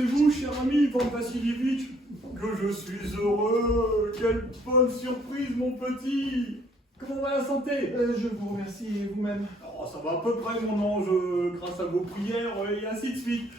c'est vous, cher ami Ivan Vassilievitch. Que je suis heureux. Quelle bonne surprise, mon petit. Comment va la santé? Je vous remercie, et vous-même? Oh, ça va à peu près, mon ange, grâce à vos prières, et ainsi de suite.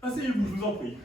Asseyez-vous, je vous en prie.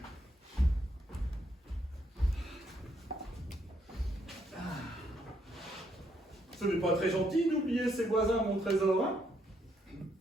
Ce n'est pas très gentil d'oublier ses voisins, mon trésor, hein?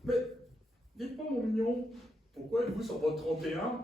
Mais, dites-moi, mon mignon, pourquoi êtes-vous sur votre 31?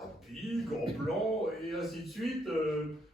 Happy, gants blancs, et ainsi de suite.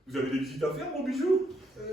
Vous avez des visites à faire, mon bijou?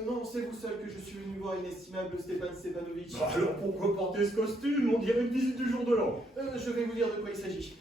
Non, c'est vous seul que je suis venu voir, inestimable Stepan Stepanovitch. Bah alors pourquoi porter ce costume? On dirait une visite du jour de l'an. Je vais vous dire de quoi il s'agit.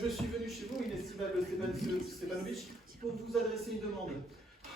Je suis venu chez vous, inestimable Stepan Stepanovitch, pour vous adresser une demande.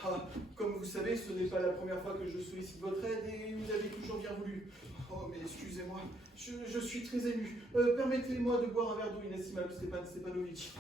Ah, comme vous savez, ce n'est pas la première fois que je sollicite votre aide et vous avez toujours bien voulu. Oh, mais excusez-moi, je suis très ému. Permettez-moi de boire un verre d'eau, inestimable Stepan Stepanovitch.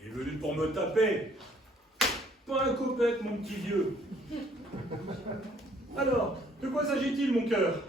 Il est venu pour me taper. Pas un copec, mon petit vieux. Alors, de quoi s'agit-il, mon cœur?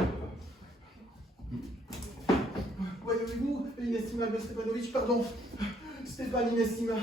Voyez-vous, inestimable Stepanovitch, pardon, Stéphane Inestima.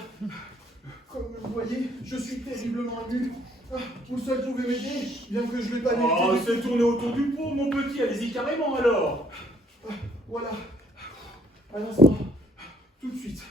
Comme vous voyez, je suis terriblement ému. Vous seul pouvez m'aider, bien que je ne l'ai pas Ah, mérité. c'est tourné autour du pot, mon petit. Allez-y carrément, alors. Voilà. À l'instant. Tout de suite.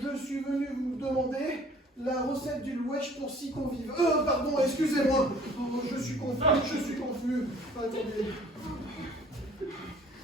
Je suis venu vous demander la recette du louèche pour 6 convives. Pardon, excusez-moi. Oh, je suis confus. Attendez.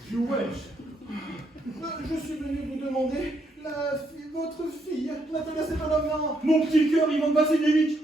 Du wesh. Je suis venu vous demander votre fille, Natalia Stepanovna. Mon petit cœur, Ivan Vassilievitch.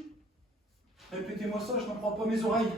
Répétez-moi ça, je n'en crois pas mes oreilles.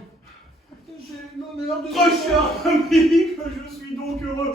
J'ai l'honneur de... Très cher ami, que je suis donc heureux.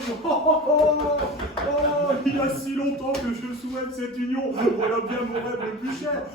Il y a si longtemps que je souhaite cette union. Voilà bien mon rêve le plus cher.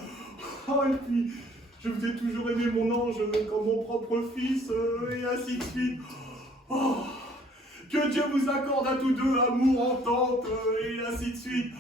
Et puis, je vous ai toujours aimé, mon ange, comme mon propre fils, et ainsi de suite. Oh, que Dieu vous accorde à tous deux amour, entente, et ainsi de suite.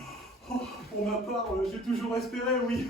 Oh, pour ma part, j'ai toujours espéré, oui.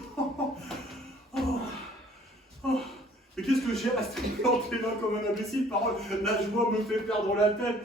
Mais qu'est-ce que j'ai resté planté là comme un imbécile? Parole, la joie me fait perdre la tête.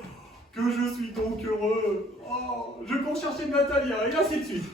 Que je suis donc heureux. Oh, je cours chercher Natalia, et ainsi de suite.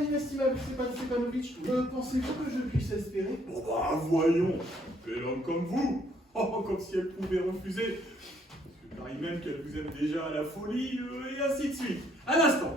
Inestimable Stepan Stepanovitch, pensez-vous que je puisse espérer? Oh bah voyons, bel homme comme vous. Oh, comme si elle pouvait refuser. Il paraît même qu'elle vous aime déjà à la folie, et ainsi de suite. Un instant.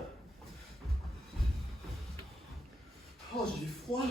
Oh, j'ai froid.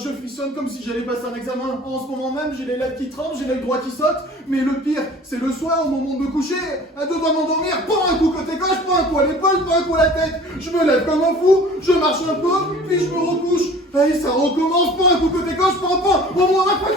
Je frissonne comme si j'allais passer un examen. En ce moment même, j'ai les lèvres qui tremblent, j'ai l'œil droit qui saute. Mais le pire, c'est le soir, au moment de me coucher, à deux doigts de m'endormir, pas un coup côté gauche, pas un coup à l'épaule, pas un coup à la tête. Je me lève comme un fou, je marche un peu, puis je me recouche. Et ça recommence, pas un coup côté gauche, pas un point, au moins un point.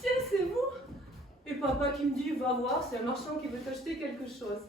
Tiens, c'est vous? Et papa qui me dit, va voir, c'est un marchand qui veut t'acheter quelque chose.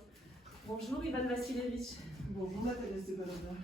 Bonjour, Ivan Vassilievitch. Bonjour, Natalia Stepanovna.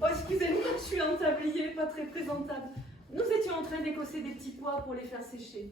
Oh, excusez-moi, je suis en tablier, pas très présentable. Nous étions en train d'écosser des petits pois pour les faire sécher.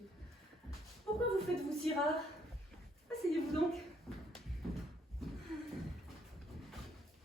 Pourquoi vous faites-vous si rare? Asseyez-vous donc.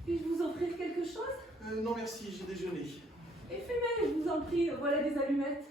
Puis-je vous offrir quelque chose? Non merci, j'ai déjeuné. Et fumez, je vous en prie, voilà des allumettes.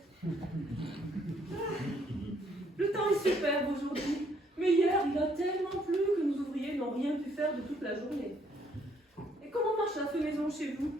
Le temps est superbe aujourd'hui, mais hier il a tellement plu que nos ouvriers n'ont rien pu faire de toute la journée. Et comment marche la fenaison chez vous?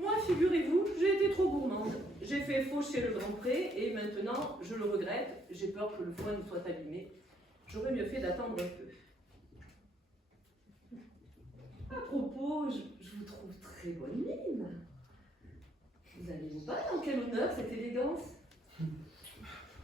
Moi, figurez-vous, j'ai été trop gourmande. J'ai fait faucher le grand pré et maintenant, je le regrette. J'ai peur que le foin ne soit abîmé. J'aurais mieux fait d'attendre un peu. À propos, je vous trouve très bonne mine. Vous allez-vous pas? En quel honneur cette élégance?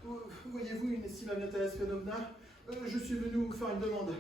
Voyez-vous, inestimable Natalia Stepanovna, je suis venu vous faire une demande.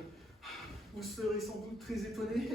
Vous serez sans doute très étonné,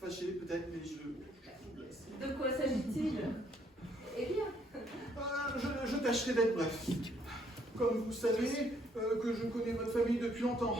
fâché peut-être, mais je vous laisse. De quoi s'agit-il? Eh bien, Je tâcherai d'être bref. Comme vous savez, que je connais votre famille depuis longtemps,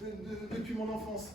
depuis mon enfance.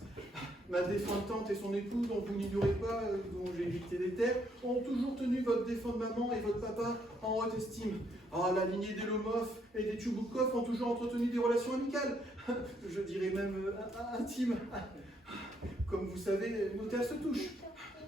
Ma défunte tante et son époux, dont vous n'ignorez pas, dont j'ai hérité des terres, ont toujours tenu votre défunte maman et votre papa en haute estime. Ah, la lignée des Lomov et des Tchouboukov ont toujours entretenu des relations amicales, je dirais même intimes. Comme vous savez, nos terres se touchent.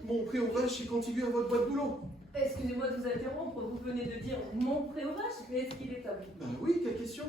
Mon pré-ouvrage est contigu à votre boîte boulot. Excusez-moi de vous interrompre, vous venez de dire mon pré aux vaches, mais est-ce qu'il est à vous? Ben oui, quelle question?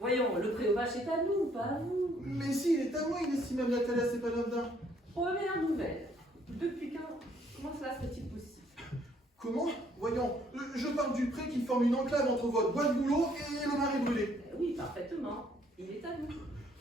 Voyons, le pré aux vaches est à nous, pas à vous. Mais si, il est à moi, inestimable Natalia Stepanovna. Première nouvelle. Depuis quand? Comment cela serait-il possible? Comment? Voyons, je parle du pré qui forme une enclave entre votre bois de boulot et le marais brûlé. Oui, parfaitement. Il est à nous.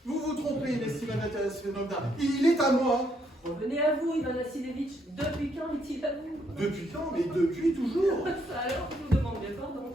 Vous vous trompez, inestimable Natalia Stepanovna. Il est à moi. Revenez à vous, Ivan Vassilevitch. Depuis quand est-il à vous? Depuis quand? Mais depuis toujours. Ça alors, je vous demanderai pardon.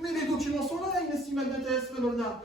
Mais les documents sont là, inestimable Natalia Stepanovna.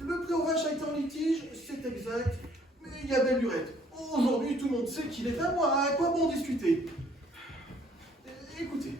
Le pré aux vaches a été en litige, c'est exact, mais il y a belle lurette. Aujourd'hui, tout le monde sait qu'il est à moi, à quoi bon discuter? Écoutez.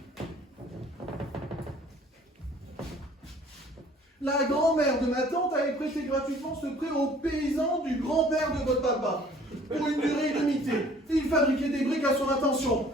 La grand-mère de ma tante avait prêté gratuitement ce pré aux paysans du grand-père de votre papa, pour une durée illimitée. Il fabriquait des briques à son intention.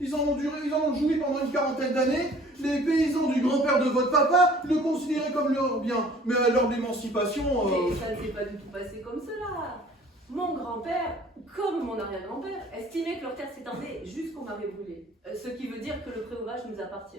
Ils en ont joui pendant une quarantaine d'années. Les paysans du grand-père de votre papa le considéraient comme leur bien. Mais à l'heure de l'émancipation... Mais ça ne s'est pas du tout passé comme cela. Mon grand-père, comme mon arrière-grand-père, estimait que leur terre s'étendait jusqu'au marais brûlé. Ce qui veut dire que le pré aux vaches nous appartient.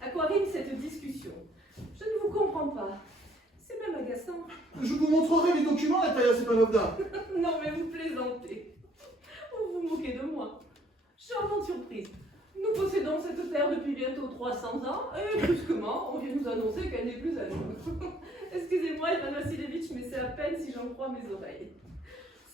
À quoi rime cette discussion? Je ne vous comprends pas. C'est même agaçant. Je vous montrerai les documents, Natalia Stepanovna. Non mais vous plaisantez. Vous vous moquez de moi. Charmante surprise. Nous possédons cette terre depuis bientôt 300 ans, et brusquement, on vient nous annoncer qu'elle n'est plus à nous. Excusez-moi, Ivan Vassilevitch, mais c'est à peine si j'en crois mes oreilles.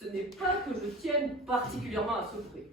Ce n'est pas que je tienne particulièrement à ce prix.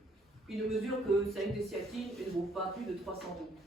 Il ne mesure que 5 déciatines et ne vaut pas plus de 300 roubles.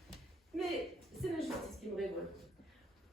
Mais c'est l'injustice qui me révolte.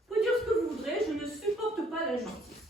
Vous pouvez dire ce que vous voudrez, je ne supporte pas l'injustice.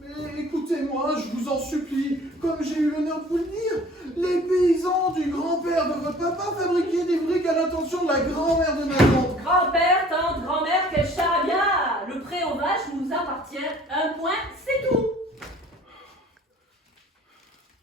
Mais écoutez-moi, je vous en supplie, comme j'ai eu l'honneur de vous le dire, les paysans du grand-père de votre papa fabriquaient des briques à l'intention de la grand-mère de ma tante. Grand-père, tante, grand-mère, quel charabia! Le pré aux vaches nous appartient. Un point, c'est tout.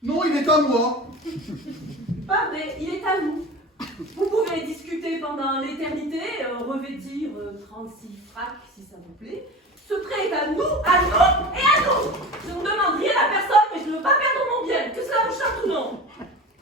Non, il est à moi. Pas vrai, il est à nous. Vous pouvez discuter pendant l'éternité, revêtir 36 fracs si ça vous plaît. Ce prêt est à nous et à nous. Je ne demande rien à personne, mais je ne veux pas perdre mon bien, que cela vous chante ou non.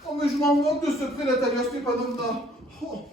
Oh, mais je m'en moque de ce prêt, Natalia Stepanovna. Oh,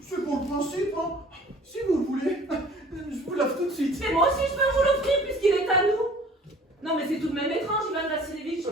c'est pour le principe, hein. Si vous le voulez, je vous lave tout de suite. Mais moi aussi je peux vous l'offrir puisqu'il est à nous. Non mais c'est tout de même étrange, Ivan Vassilevitch.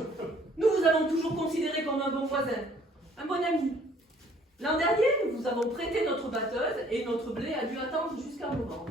Nous vous avons toujours considéré comme un bon voisin, un bon ami. L'an dernier, nous vous avons prêté notre batteuse et notre blé a dû attendre jusqu'à novembre.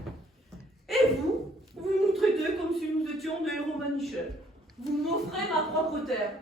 Et vous nous traitez comme si nous étions des héros manichels. Vous m'offrez ma propre terre.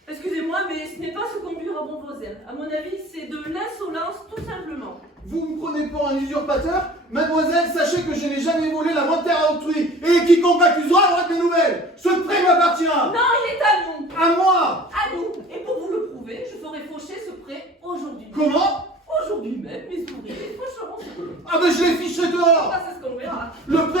Excusez-moi, mais ce n'est pas se conduire à bon voisin. À mon avis, c'est de l'insolence tout simplement. Vous me prenez pour un usurpateur? Mademoiselle, sachez que je n'ai jamais volé la moindre terre à autrui. Et quiconque m'accusera aura des nouvelles. Ce prêt m'appartient. Non, il est à nous. À moi. À nous. Et pour vous le prouver, je ferai faucher ce prêt aujourd'hui. Comment? Aujourd'hui même, mes ouvriers faucheront ce prêt. Ah ben je les ficherai dehors. Ah, c'est ce qu'on verra. Le prêt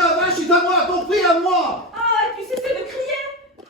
à vache est à moi, compris, à moi. Ah, et puis cessez de crier,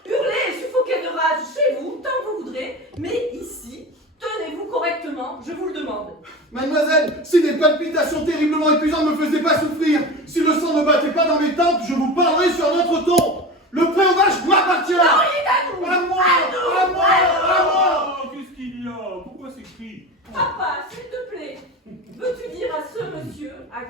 hurler, suffoquer de rage chez vous, tant que vous voudrez, mais ici, tenez-vous correctement, je vous le demande. Mademoiselle, si des palpitations terriblement épuisantes ne me faisaient pas souffrir, si le sang ne battait pas dans mes tempes, je vous parlerai sur un autre ton. Le prêt aux vaches m'appartient. Non, il est à nous. À moi. À nous. À moi. À moi. Oh, qu'est-ce qu'il y a? Pourquoi ces cris? Papa, s'il te plaît, veux-tu dire à ce monsieur à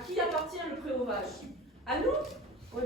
qui appartient le pré aux vaches? À nous? Oui.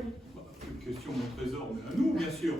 Une question, mon trésor, mais à nous, bien sûr.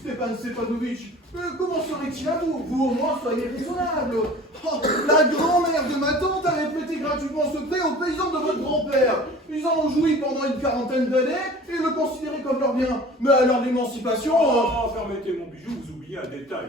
Stéphane Stepanovitch, comment serait-il à vous? Vous au moins soyez raisonnable. Oh, la grand-mère de ma tante avait prêté gratuitement ce prêt aux paysans de votre grand-père. Ils en ont joui pendant une quarantaine d'années et le considéraient comme leur bien. Mais à l'heure de l'émancipation... Oh, permettez mon bijou, vous oubliez un détail.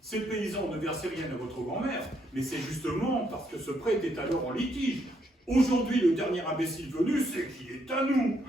Ces paysans ne versaient rien à votre grand-mère, mais c'est justement parce que ce prêt était alors en litige. Aujourd'hui, le dernier imbécile venu, c'est qu'il est à nous.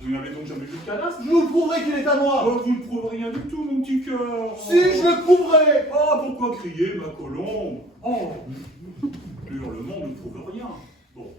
Vous n'avez donc jamais vu le cadastre? Je vous prouverai qu'il est à moi. Oh, vous ne prouvez rien du tout, mon petit cœur. Si, je le prouverai. Oh, pourquoi crier, ma colombe? Oh, l'hurlement ne prouve rien. Bon,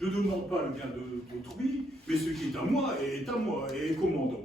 je ne demande pas le bien d'autrui, mais ce qui est à moi et commandant.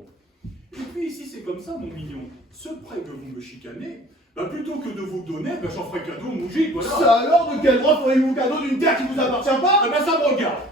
Et puis ici, c'est comme ça, mon mignon. Ce prêt que vous me chicanez, bah, plutôt que de vous donner, bah, j'en ferai cadeau au Moujik, voilà. Ça alors, de quel droit ferez-vous cadeau d'une terre qui vous appartient pas? Eh ben, ça me regarde.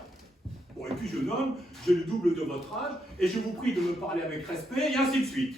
Bon, et puis, jeune homme, j'ai le double de votre âge, et je vous prie de me parler avec respect, et ainsi de suite.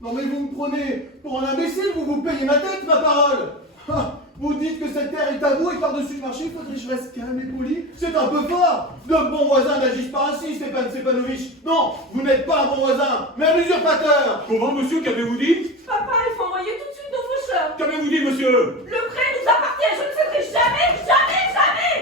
Non mais vous me prenez pour un imbécile, vous vous payez ma tête, ma parole. Ah, vous dites dites que cette terre est à vous et par-dessus le marché, il faudrait que je reste calme et poli. C'est un peu fort. Le bon voisin n'agisse pas ainsi, Stéphane Stépanovic. Non, vous n'êtes pas un bon voisin, mais un usurpateur. Comment, monsieur, qu'avez-vous dit? Papa, il faut envoyer tout de suite nos faucheurs. Qu'avez-vous dit, monsieur? Le prêt nous appartient, je ne céderai jamais, jamais, jamais.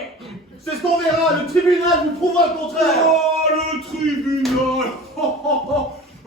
C'est ce qu'on verra, le tribunal vous prouvera le contraire. Oh, le tribunal.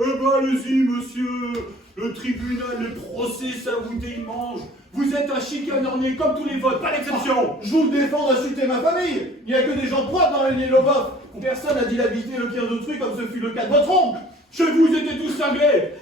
Eh ben, allez-y, monsieur. Le tribunal, le procès, ça vous démange. Vous êtes un chicaneur né comme tous les votes, pas d'exception. Je vous défends d'insulter ma famille. Il n'y a que des gens propres dans la lignée Lobov. Personne n'a dit d'habiter le quai d'autrui comme ce fut le cas de votre oncle. Chez vous étaient tous cinglés.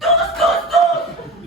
Tous.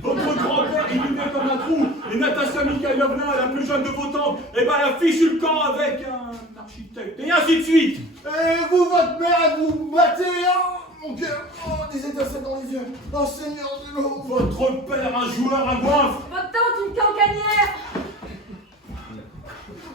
Votre grand-père, il vivait comme un trou. Et Natasha Mikhailovna, la plus jeune de vos tantes, eh ben, elle a fichu le camp avec un architecte. Et ainsi de suite. Et vous, votre mère, vous battez, hein. Mon cœur, oh, des étincelles dans les yeux. Oh, Seigneur de l'eau. Votre père, un joueur, un goinfre. Votre tante, une cancanière.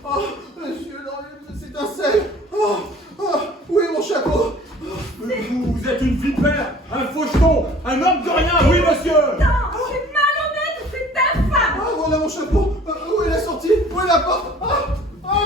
Oh, monsieur, non, c'est un sel. Oh, oh, où est mon chapeau? Vous êtes une vipère, un faucheton, un homme de rien, oui, monsieur. Non, c'est malhonnête, c'est infâme. Ah, voilà mon chapeau. Où est la sortie? Où est la porte? Ah,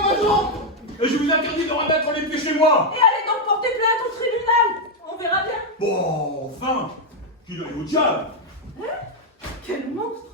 ma jambe. Et je vous interdis de remettre les pieds chez moi. Et allez donc porter plainte au tribunal. On verra bien. Bon, enfin, qu'il aille au diable. Quel monstre.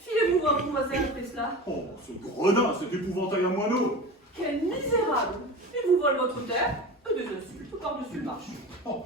Filez-vous voir mon voisin après cela. Oh, ce gredin, cet épouvantail à moineau. Quel misérable. Il vous vole votre terre et des insultes par-dessus le marché. Oh,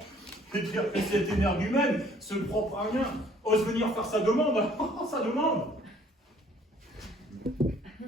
et dire que cet énergumène, ce propre à rien, ose venir faire sa demande. Sa demande.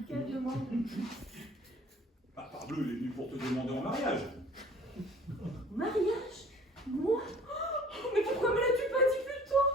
Quelle demande? Bah, parbleu, il est venu pour te demander en mariage. Mariage? Moi? Oh, mais pourquoi me l'as-tu pas dit plus tôt?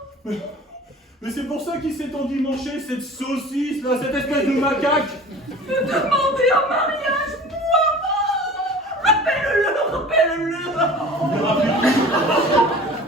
Mais c'est pour ça qu'il s'est endimanché, cette saucisse, là, cette espèce de macaque. Me demander en mariage? Moi? Oh, rappelle-le, rappelle-le. Mais rappelle-lui.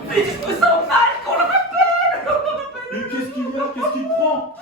Mais je me sens mal qu'on le rappelle. Mais qu'est-ce qu'il y a? Qu'est-ce qui te prend?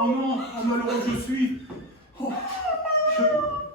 Oh non, oh malheureux que je suis. Oh, je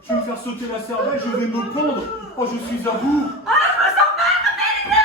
vais me faire sauter la cervelle, je vais me pendre. Oh, je suis à bout. Ah, je me sens mal, rappelle-le.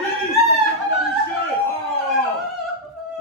Oui, c'est Michel. Oh,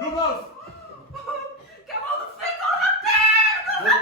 le bof. Comment on fait qu'on rappelle?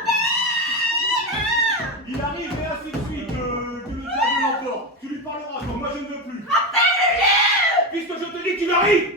Il arrive et ainsi de suite, que le diable l'emporte. Tu lui parleras quand moi je ne veux plus. Rappelle-le. Puisque je te dis qu'il arrive.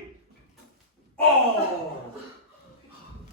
Oh,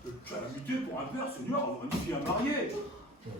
quelle calamité pour un père, Seigneur, avoir une fille à marier.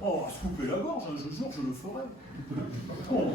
Oh, à se couper la gorge, un jour je le ferai. Oh.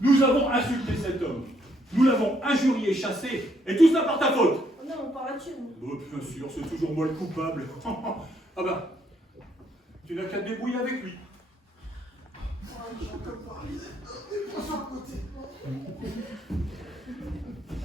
Nous avons insulté cet homme. Nous l'avons injurié, chassé, et tout cela par ta faute. Non, par la tienne. Oh, bien sûr, c'est toujours moi le coupable. Ah bah, tu n'as qu'à te débrouiller avec lui.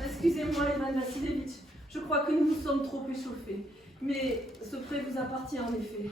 Excusez-moi, Ivan Vassilevitch. Je crois que nous nous sommes trop échauffés. Mais ce prêt vous appartient en effet.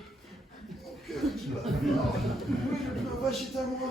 Oui, le breuvage est à moi.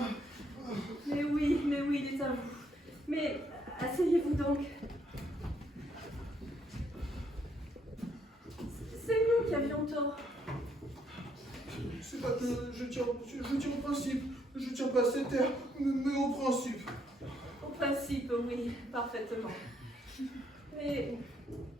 Mais oui, il est à vous. Mais asseyez-vous donc. C'est nous qui avions tort. C'est pas que je tiens au principe. Je tiens pas à cette terre, mais au principe. Au principe, oui, parfaitement. Mais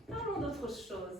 parlons d'autre chose.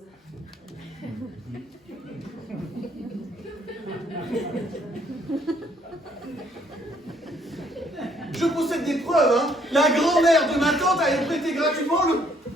Je possède des preuves, hein. La grand-mère de ma tante a prêté gratuitement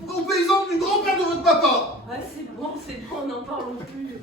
au paysan du grand-père de votre papa. Ah, c'est bon, n'en parlons plus.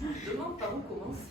Je me demande par où commencer.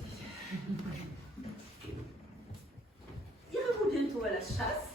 Irez-vous bientôt à la chasse?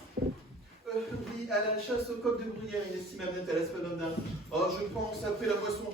Oui, à la chasse au coq de bruyère, inestimable Nathalie Spanovna. Oh, je pense, après la boisson.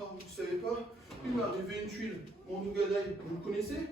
Oh, vous savez pas, il m'est arrivé une tuile. Mon Nougadaï, vous le connaissez?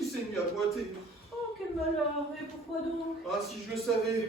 Il s'est mis à boiter. Oh, quel malheur! Et pourquoi donc? Ah, si je le savais.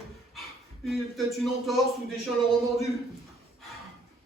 Il y a peut-être une entorse ou des chiens l'auront mordu.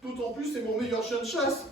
D'autant plus, c'est mon meilleur chien de chasse.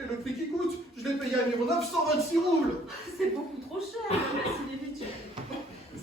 Et le prix qu'il coûte, je l'ai payé à 926 roubles. C'est beaucoup trop cher, merci Lévitch.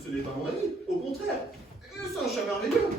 Ce n'est pas mon ami, au contraire. C'est un chat merveilleux.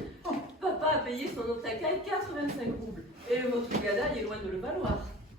Papa a payé son Octacaille 85 roubles. Et votre Gadaï est loin de le valoir.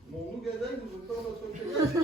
Mon Nougadaï ne veut pas votre Octacaille.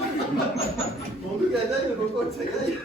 Mon Nougadaï ne veut pas Octacaille.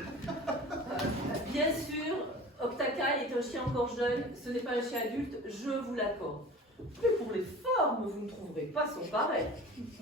Bien sûr, Octacaille est un chien encore jeune, ce n'est pas un chien adulte, je vous l'accorde. Mais pour les formes, vous ne trouverez pas son pareil.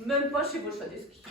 Même pas chez vos chats d'esquisse.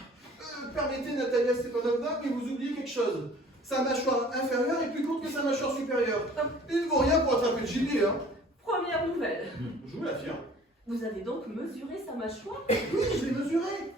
Permettez, Natalia Stepanovna, mais vous oubliez quelque chose. Sa mâchoire inférieure est plus courte que sa mâchoire supérieure. Il ne vaut rien pour attraper le gibier, hein. Première nouvelle. Je vous l'affirme. Vous avez donc mesuré sa mâchoire? Oui, je l'ai mesuré.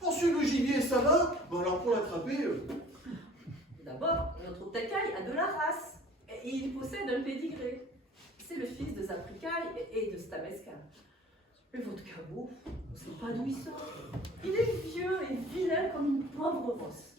Pour suivre le gibier, ça va. Bon, alors pour l'attraper... D'abord, notre Octacaille a de la race. Et il possède un pédigré. C'est le fils de Zapricaille et de Stameska. Mais votre cabot, on ne sait pas d'où il sort. Il est vieux et vilain comme une pauvre rosse.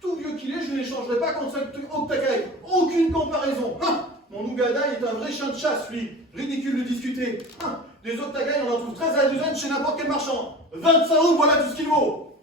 Tout vieux qu'il est, je ne l'échangerai pas contre cet Octacaille. Aucune comparaison. Hein, mon Ougadaï est un vrai chien de chasse, lui. Ridicule de discuter. Hein, des Octacailles, on en trouve 13 à la douzaine chez n'importe quel marchand. 25 roubles, voilà tout ce qu'il vaut.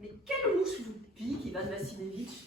Mais quelle mouche vous pique, Ivan Vassilevitch?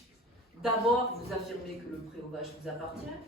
D'abord, vous affirmez que le préovage vous appartient,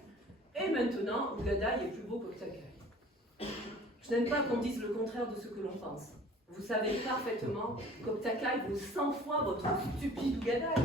et maintenant, Ougadaï est plus beau qu'Octacaille. Je n'aime pas qu'on dise le contraire de ce que l'on pense. Vous savez parfaitement qu'Octacaille vaut 100 fois votre stupide Ougadaï.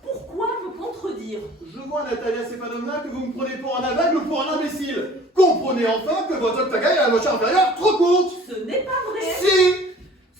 Pourquoi me contredire? Je vois, Natalia Stepanovna, que vous me prenez pour un aveugle ou pour un imbécile. Comprenez enfin que votre Octacaille a la mâchoire inférieure trop courte. Ce n'est pas vrai. Si.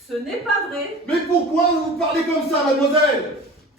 Ce n'est pas vrai. Mais pourquoi vous parlez comme ça, mademoiselle?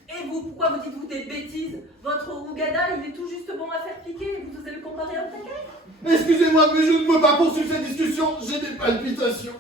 Et vous, pourquoi vous dites-vous des bêtises? Votre Ougadaï, il est tout juste bon à faire piquer et vous osez le comparer à Octacaille? Excusez-moi, mais je ne peux pas poursuivre cette discussion, j'ai des palpitations.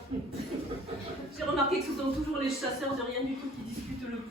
J'ai remarqué que ce sont toujours les chasseurs de rien du tout qui discutent le plus.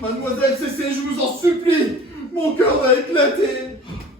Mademoiselle, cessez, je vous en supplie. Mon cœur va éclater.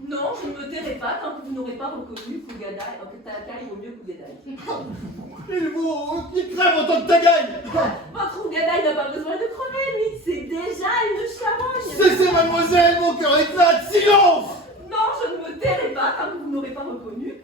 Non, je ne me tairai pas tant que vous n'aurez pas reconnu qu'Octacaille vaut mieux qu'Ougadaï. Il crève votre Octacaille. Votre Ougadaï n'a pas besoin de crever, lui. C'est déjà une charogne. Cessez, mademoiselle, mon cœur éclate. Silence. Non, je ne me tairai pas tant que vous n'aurez pas reconnu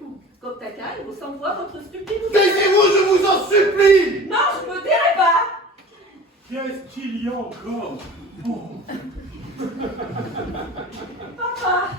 qu'Octacaille vaut 100 fois votre stupide Ougadaï. Taisez-vous, je vous en supplie. Non, je ne me tairai pas. Qu'est-ce qu'il y a encore? Oh. Papa,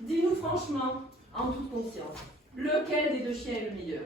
dis-nous franchement, en toute conscience, lequel des deux chiens est le meilleur?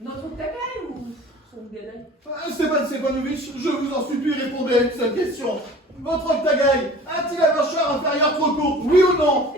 Notre Octacaille ou son Ougadaï? Stepan Stepanovitch, je vous en supplie, répondez à une seule question. Votre Octacaille a-t-il la mâchoire inférieure trop courte, oui ou non?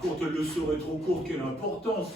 Quand elle le serait trop courte, quelle importance?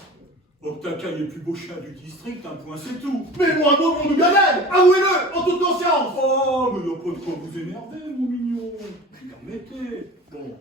Octacaille est plus beau chien du district, un point c'est tout. Mais moins beau que mon Ougadaï, avouez-le, en toute conscience. Oh, mais il n'y a pas de quoi vous énerver, mon mignon. Permettez. Bon.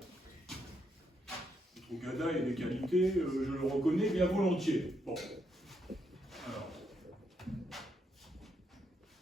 Votre Ougadaï a des qualités, je le reconnais bien volontiers. Bon. Alors.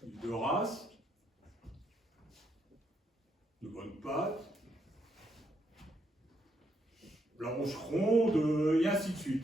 Il est de race, de bonnes pattes, blanche ronde, et ainsi de suite.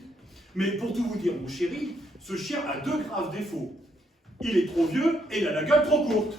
Mais pour tout vous dire, mon chéri, ce chien a deux graves défauts. Il est trop vieux et il a la gueule trop courte.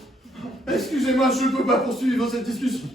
Excusez-moi, je ne peux pas poursuivre cette discussion.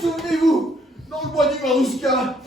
Souvenez-vous, dans le bois du Marouska,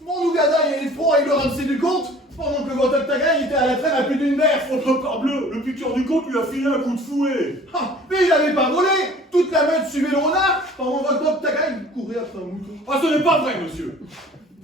mon Ougadaï est front et le rincé du comte, pendant que votre Octacaille était à la traîne à plus d'une berce. Votre parbleu, le piqueur du comte lui a filé un coup de fouet. Ah, mais il n'avait pas volé. Toute la meute suivait le renard, pendant que votre Octacaille courait après un mouton. Ah, ce n'est pas vrai, monsieur.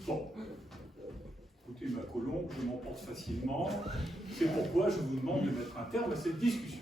Bon. Écoutez, ma colombe, je m'emporte facilement. C'est pourquoi je vous demande de mettre un terme à cette discussion.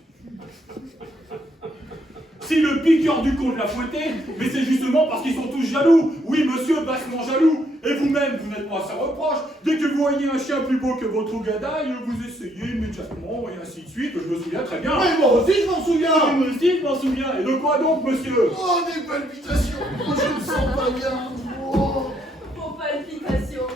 Si le piqueur du comte l'a fouetté, mais c'est justement parce qu'ils sont tous jaloux. Oui, monsieur, bassement jaloux. Et vous-même, vous n'êtes pas à sa reproche. Dès que vous voyez un chien plus beau que votre Ougadaï, vous essayez immédiatement, et ainsi de suite. Je me souviens très bien. Mais moi aussi, je m'en souviens. Moi aussi, je m'en souviens. Et de quoi donc, monsieur? Oh, des palpitations. Oh, je me sens pas bien. Oh. Vos palpitations.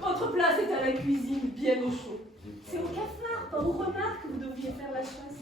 Votre place est à la cuisine, bien au chaud. C'est au cafard, pas au renard que vous devriez faire la chasse.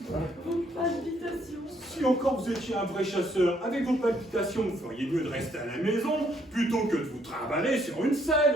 Vos palpitations. Si encore vous étiez un vrai chasseur, avec vos palpitations, vous feriez mieux de rester à la maison, plutôt que de vous trimballer sur une selle.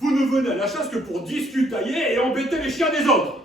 Vous ne venez à la chasse que pour discutailler et embêter les chiens des autres.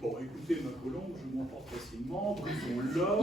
Bon, écoutez, ma colombe, je m'emporte facilement, brisons-la.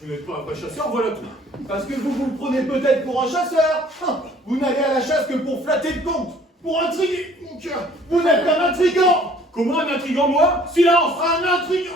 Vous n'êtes pas un vrai chasseur, voilà tout. Parce que vous le prenez peut-être pour un chasseur. Hein, vous n'allez à la chasse que pour flatter le comte, pour intriguer, mon cœur. Vous n'êtes qu'un intrigant. Comment un intrigant, moi? Silence! Un intrigant.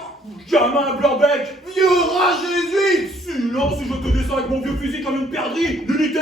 Gamin blanc-bec! Vieux rat jésuite. Silence, ou je te descends avec mon vieux fusil comme une perdrix! L'unité!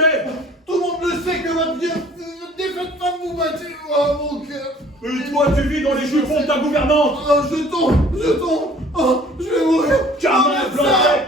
Tout le monde le sait que votre défaite femme vous battez, oh, mon cœur. Et toi, tu vis dans les jupons de ta gouvernante! Oh, je tombe. Oh, je vais mourir. Gamin Oh, blanc-bec!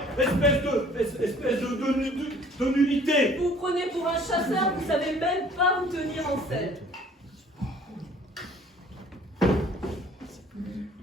Espèce de de nullité. Vous prenez pour un chasseur, vous savez même pas vous tenir en selle.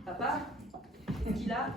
Papa, qu'est-ce qu'il a?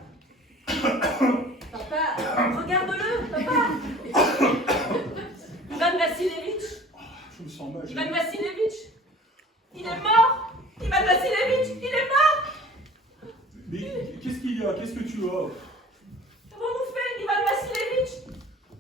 Papa, regarde-le, papa. Ivan Vassilevitch. Je me sens mal. Ivan Vassilevitch. Il est mort. Ivan Vassilevitch, il est mort. Mais qu'est-ce qu'il y a? Qu'est-ce que tu as? Comment vous faites, Ivan Vassilevitch?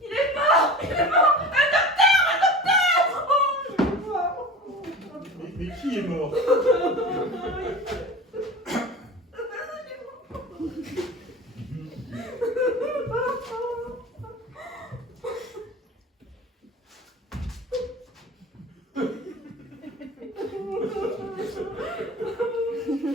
Il est mort. Il est mort. Un docteur, un docteur. Oh, Mais qui est mort?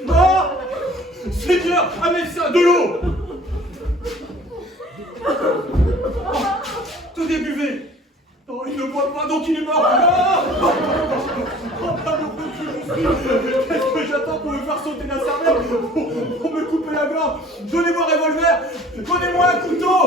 Ah! Seigneur, un médecin, de l'eau! Tenez, buvez! Non, il ne boit pas, donc il est mort! Ah! Oh, malheureux que je suis! Qu'est-ce que j'attends pour me faire sauter la cervelle? Pour me couper la gorge? Donnez-moi un revolver! Donnez-moi un couteau!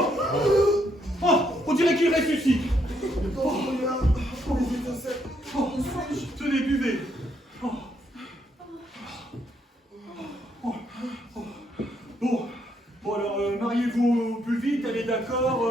Oh, on dirait qu'il ressuscite! Oh, regarde, pour les étincelles. Oh, tenez, buvez! Oh. Bon alors, mariez-vous plus vite, elle est d'accord,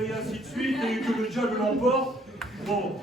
et ainsi de suite, et que le diable l'emporte. Bon,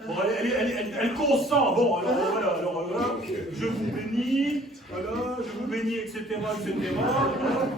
elle consent. Bon, alors voilà, voilà, je vous bénis, voilà, je vous bénis, etc., etc. Voilà.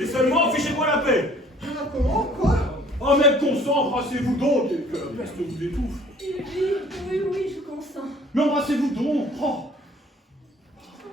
Et seulement, fichez-moi la paix. Ah, comment? Quoi? Oh, même consent, embrassez-vous donc, et que la peste vous étouffe. Oui, je consens. Mais embrassez-vous donc. Oh.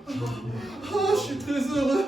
Oh, je suis très heureux.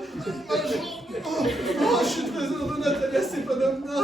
Oh, je suis très heureux, Natalia Stepanovna.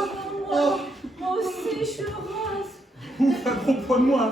Oh. Moi aussi, je suis heureuse. Ouf, un gros poids de moins.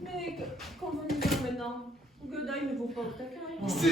Mais quand on y va maintenant, Godaï ne vaut pas au taquin. Si.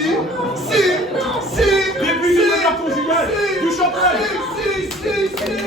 Début du bonheur conjugal. Du champagne.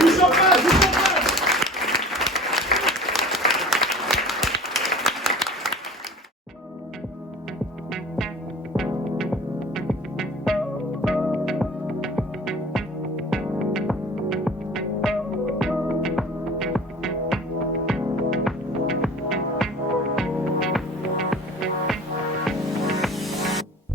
Du champagne.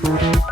We'll be right back.